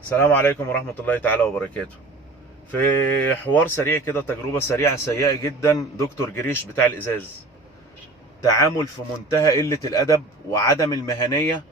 السلام عليكم ورحمة الله تعالى وبركاته. في حوار سريع كده، تجربة سريعة سيئة جدا. دكتور جريش بتاع الإزاز، تعامل في منتهى قلة الأدب وعدم المهنية.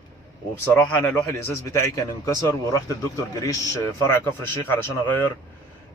وبصراحة أنا لوح الإزاز بتاعي كان انكسر، ورحت لدكتور جريش فرع كفر الشيخ علشان أغير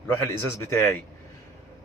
لوح الإزاز بتاعي.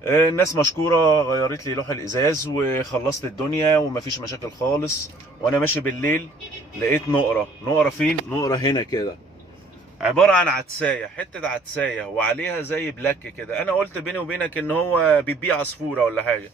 الناس مشكورة، غيرت لي لوح الإزاز وخلصت الدنيا ومفيش مشاكل خالص. وأنا ماشي بالليل لقيت نقرة فين؟ نقرة هنا كده، عباره عن عدسايه، حته عدسايه وعليها زي بلاك كده. انا قلت بيني وبينك ان هو بيبيع عصفوره ولا حاجه.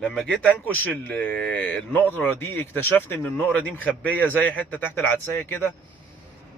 لما جيت انكش النقره دي، اكتشفت ان النقره دي مخبيه زي حته تحت العدسايه كده،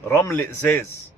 رمل ازاز.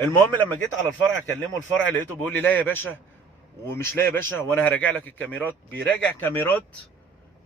المهم لما جيت على الفرع اكلمه، الفرع لقيته بيقول لي لا يا باشا، ومش لا يا باشا، وانا هراجع لك الكاميرات. بيراجع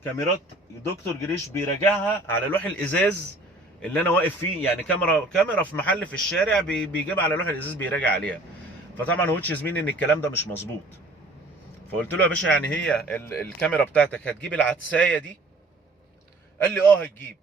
كاميرات دكتور جريش، بيراجعها على لوح الازاز اللي انا واقف فيه. يعني كاميرا في محل في الشارع، بيجيب على لوح الازاز بيراجع عليها. فطبعا هو زميلي ان الكلام ده مش مظبوط. فقلت له يا باشا، يعني هي الكاميرا بتاعتك هتجيب العدسايه دي؟ قال لي اه هتجيب.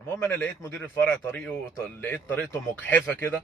المهم انا لقيت مدير الفرع لقيت طريقته مجحفه كده.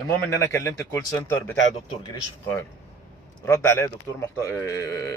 المهم ان انا كلمت الكول سنتر بتاع دكتور جريش في القاهره. رد عليا دكتور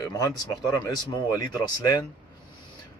مهندس محترم اسمه وليد رسلان.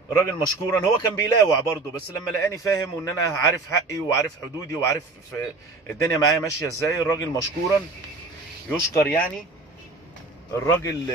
الراجل مشكورا هو كان بيلاوع برضه، بس لما لقاني فاهم وان انا عارف حقي وعارف حدودي وعارف الدنيا معايا ماشيه ازاي، الراجل مشكورا يشكر يعني. الراجل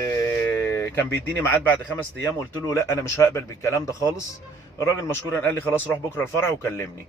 كان بيديني ميعاد بعد 5 ايام، قلت له لا انا مش هقبل بالكلام ده خالص. الراجل مشكورا قال لي خلاص روح بكره الفرع وكلمني.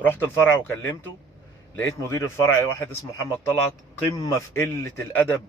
رحت الفرع وكلمته، لقيت مدير الفرع واحد اسمه محمد طلعت، قمه في قله الادب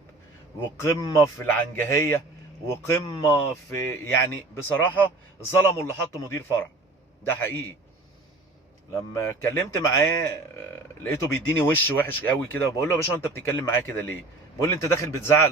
وقمه في العنجهيه وقمه في، يعني بصراحه ظلموا اللي حطوا مدير فرع. ده حقيقي. لما اتكلمت معاه لقيته بيديني وش وحش قوي كده. بقول له يا باشا انت بتتكلم معايا كده ليه؟ بقول لي انت داخل بتزعق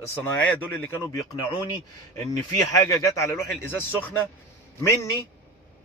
الصنايعيه دول اللي كانوا بيقنعوني ان في حاجه جت على لوح الازاز سخنه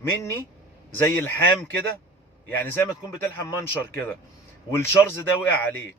مني زي الحام كده، يعني زي ما تكون بتلحم منشر كده، والشرز ده وقع عليه.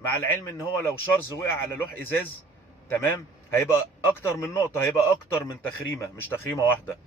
مع العلم ان هو لو شرز وقع على لوح ازاز تمام هيبقى اكتر من نقطه، هيبقى اكتر من تخريمه، مش تخريمه واحده.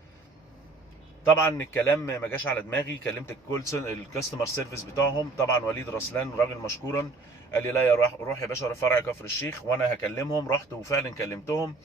طبعا الكلام ما جاش على دماغي. كلمت الكاستمر سيرفيس بتاعهم، طبعا وليد رسلان راجل مشكورا قال لي لا يا روح يا باشا فرع كفر الشيخ وانا هكلمهم. رحت وفعلا كلمتهم،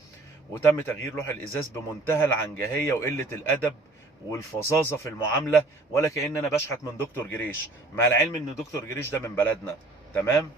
وتم تغيير لوح الازاز بمنتهى العنجهيه وقله الادب والفظاظه في المعامله، ولا كأن انا بشحت من دكتور جريش، مع العلم ان دكتور جريش ده من بلدنا. تمام.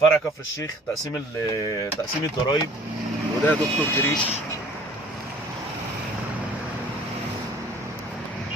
فرع كفر الشيخ، تقسيم الضرايب، وده دكتور جريش.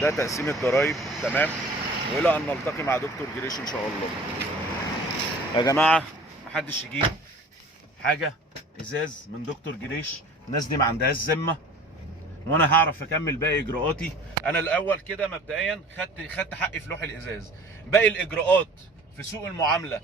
ده تقسيم الضرايب. تمام. والى ان نلتقي مع دكتور جريش ان شاء الله. يا جماعه محدش يجيب حاجه ازاز من دكتور جريش، الناس دي ما عندهاش ذمه، وانا هعرف اكمل باقي اجراءاتي. انا الاول كده مبدئيا خدت حقي في لوح الازاز. باقي الاجراءات في سوء المعامله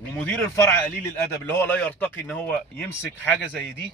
ومدير الفرع قليل الادب اللي هو لا يرتقي ان هو يمسك حاجه زي دي.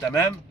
تمام.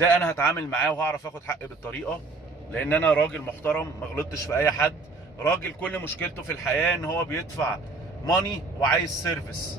ده انا هتعامل معاه وهعرف اخد حقي بالطريقه، لان انا راجل محترم ما غلطتش في اي حد. راجل كل مشكلته في الحياه ان هو بيدفع ماني وعايز سيرفيس،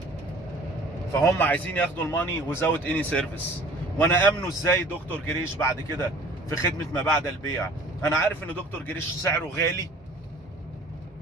فهم عايزين ياخدوا الماني وزاوت اني سيرفيس. وانا امنه ازاي دكتور جريش بعد كده في خدمه ما بعد البيع؟ انا عارف ان دكتور جريش سعره غالي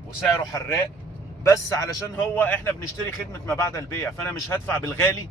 وسعره حراق، بس علشان هو احنا بنشتري خدمه ما بعد البيع، فانا مش هدفع بالغالي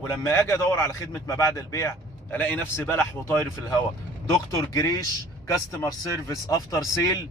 ولما اجي ادور على خدمه ما بعد البيع الاقي نفسي بلح وطاير في الهواء. دكتور جريش كاستمر سيرفيس افتر سيل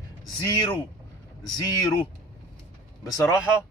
زيرو. بصراحه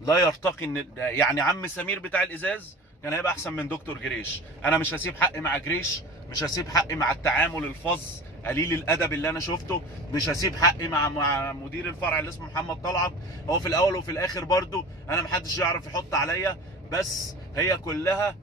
لا يرتقي ان يعني عم سمير بتاع الازاز كان هيبقى احسن من دكتور جريش. انا مش هسيب حقي مع جريش، مش هسيب حقي مع التعامل الفظ قليل الادب اللي انا شفته، مش هسيب حقي مع مدير الفرع اللي اسمه محمد طلعت. هو في الاول وفي الاخر برضو انا محدش يعرف يحط عليا، بس هي كلها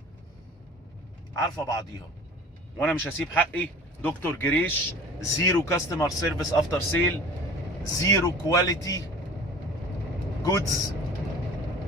عارفه بعضيها. وانا مش هسيب حقي. دكتور جريش زيرو كاستمر سيرفيس افتر سيل، زيرو كواليتي جودز.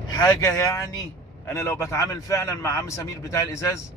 حاجه يعني انا لو بتعامل فعلا مع عم سمير بتاع الازاز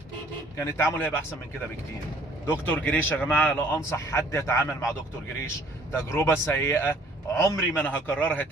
كان التعامل هيبقى احسن من كده بكتير. دكتور جريش يا جماعه، لا انصح حد يتعامل مع دكتور جريش، تجربه سيئه. عمري ما انا هكررها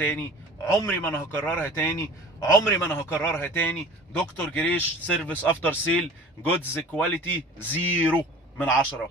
تاني. دكتور جريش سيرفيس افتر سيل جودز كواليتي 0 من 10.